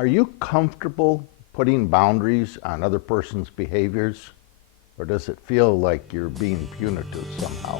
Are you comfortable putting boundaries on other person's behaviors? Or does it feel like you're being punitive somehow?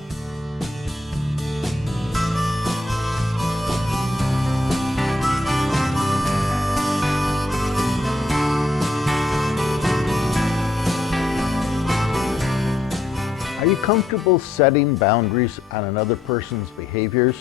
Are you comfortable setting boundaries on another person's behaviors?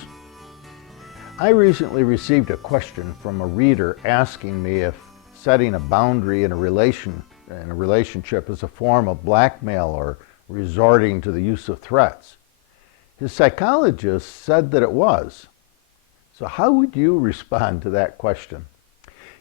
I recently received a question from a reader asking me if setting a boundary in a relationship is a form of blackmail or resorting to the use of threats. His psychologist said that it was. So how would you respond to that question?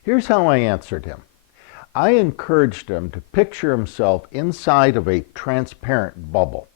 Here's how I answered him. I encouraged him to picture himself inside of a transparent bubble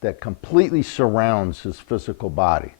that completely surrounds his physical body.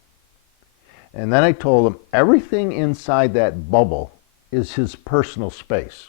And then I told him everything inside that bubble is his personal space.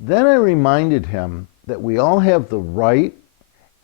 Then I reminded him that we all have the right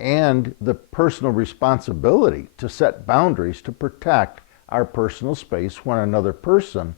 and the personal responsibility to set boundaries to protect our personal space when another person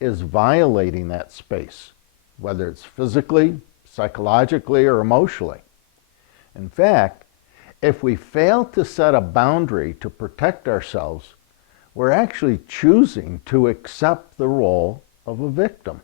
is violating that space, whether it's physically, psychologically, or emotionally. In fact, if we fail to set a boundary to protect ourselves, we're actually choosing to accept the role of a victim.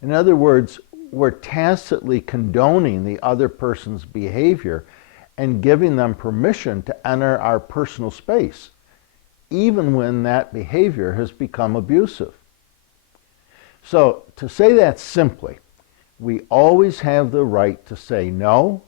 In other words, we're tacitly condoning the other person's behavior and giving them permission to enter our personal space, even when that behavior has become abusive. So, to say that simply, we always have the right to say no,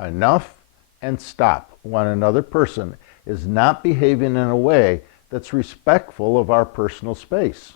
enough, and stop when another person is not behaving in a way that's respectful of our personal space.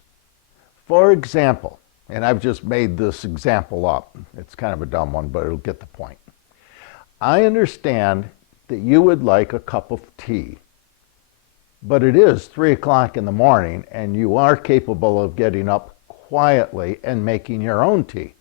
For example, and I've just made this example up, it's kind of a dumb one, but it'll get the point. I understand that you would like a cup of tea, but it is 3 o'clock in the morning and you are capable of getting up quietly and making your own tea.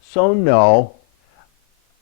So no,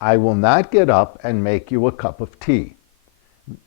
I will not get up and make you a cup of tea.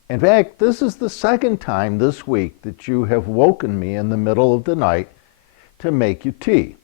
In fact, this is the second time this week that you have woken me in the middle of the night to make you tea,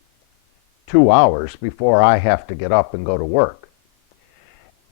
2 hours before I have to get up and go to work.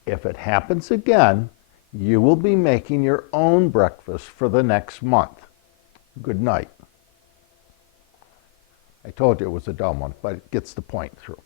If it happens again, you will be making your own breakfast for the next month. Good night. I told you it was a dumb one, but it gets the point through.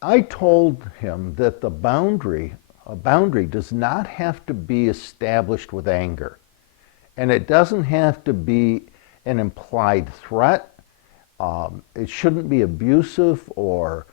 I told him that a boundary does not have to be established with anger. And it doesn't have to be an implied threat. It shouldn't be abusive or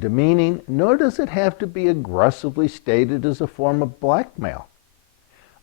demeaning, nor does it have to be aggressively stated as a form of blackmail.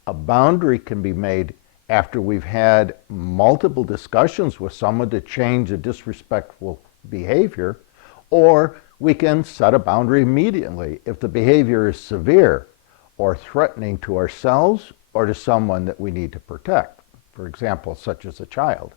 A boundary can be made after we've had multiple discussions with someone to change a disrespectful behavior, or we can set a boundary immediately if the behavior is severe or threatening to ourselves or to someone that we need to protect, for example, such as a child.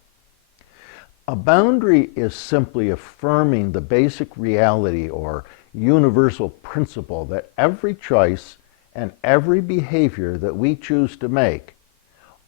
A boundary is simply affirming the basic reality or universal principle that every choice and every behavior that we choose to make,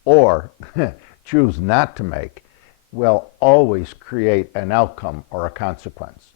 or choose not to make, will always create an outcome or a consequence.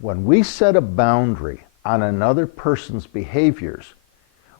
When we set a boundary on another person's behaviors,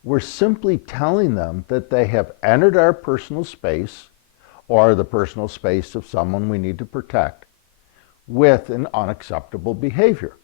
we're simply telling them that they have entered our personal space or the personal space of someone we need to protect with an unacceptable behavior.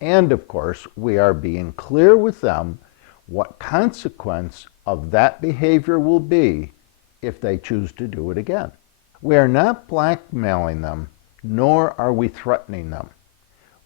And of course, we are being clear with them what consequence of that behavior will be if they choose to do it again. We are not blackmailing them, nor are we threatening them.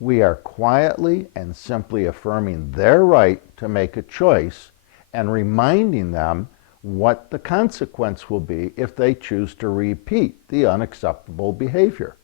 We are quietly and simply affirming their right to make a choice and reminding them what the consequence will be if they choose to repeat the unacceptable behavior.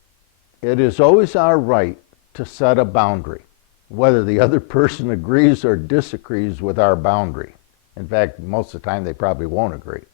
It is always our right to set a boundary, whether the other person agrees or disagrees with our boundary. In fact, most of the time they probably won't agree.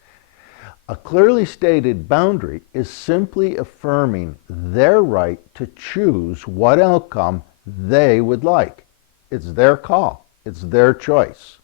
A clearly stated boundary is simply affirming their right to choose what outcome they would like. It's their call. It's their choice.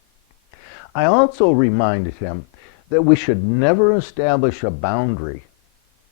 I also reminded him that we should never establish a boundary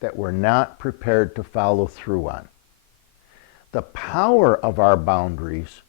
that we're not prepared to follow through on. The power of our boundaries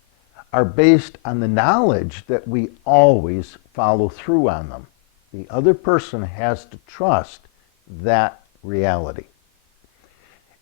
are based on the knowledge that we always follow through on them. The other person has to trust that reality.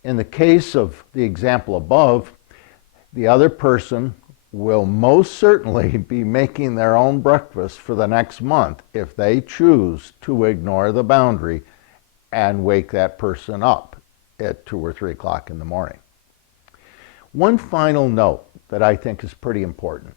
In the case of the example above, the other person will most certainly be making their own breakfast for the next month if they choose to ignore the boundary and wake that person up at 2 or 3 o'clock in the morning. One final note that I think is pretty important.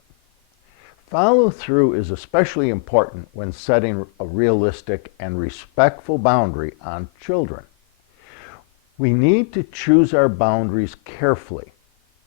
Follow through is especially important when setting a realistic and respectful boundary on children. We need to choose our boundaries carefully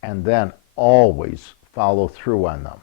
and then always follow through on them.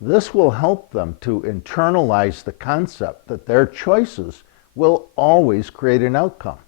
This will help them to internalize the concept that their choices will always create an outcome.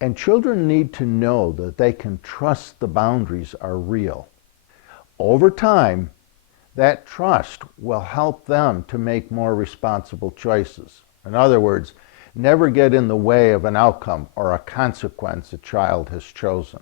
And children need to know that they can trust the boundaries are real. Over time, that trust will help them to make more responsible choices. In other words, never get in the way of an outcome or a consequence a child has chosen.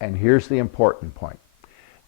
And here's the important point.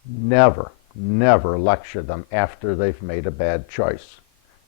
Never lecture them after they've made a bad choice.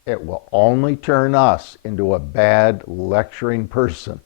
It will only turn us into a bad lecturing person.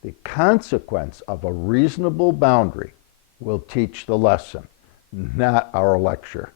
The consequence of a reasonable boundary will teach the lesson, not our lecture.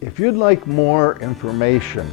If you'd like more information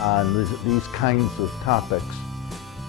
on these kinds of topics,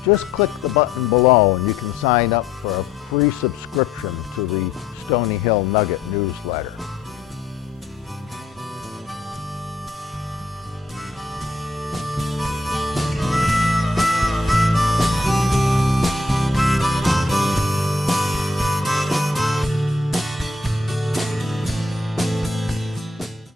just click the button below and you can sign up for a free subscription to the Stony Hill Nugget newsletter.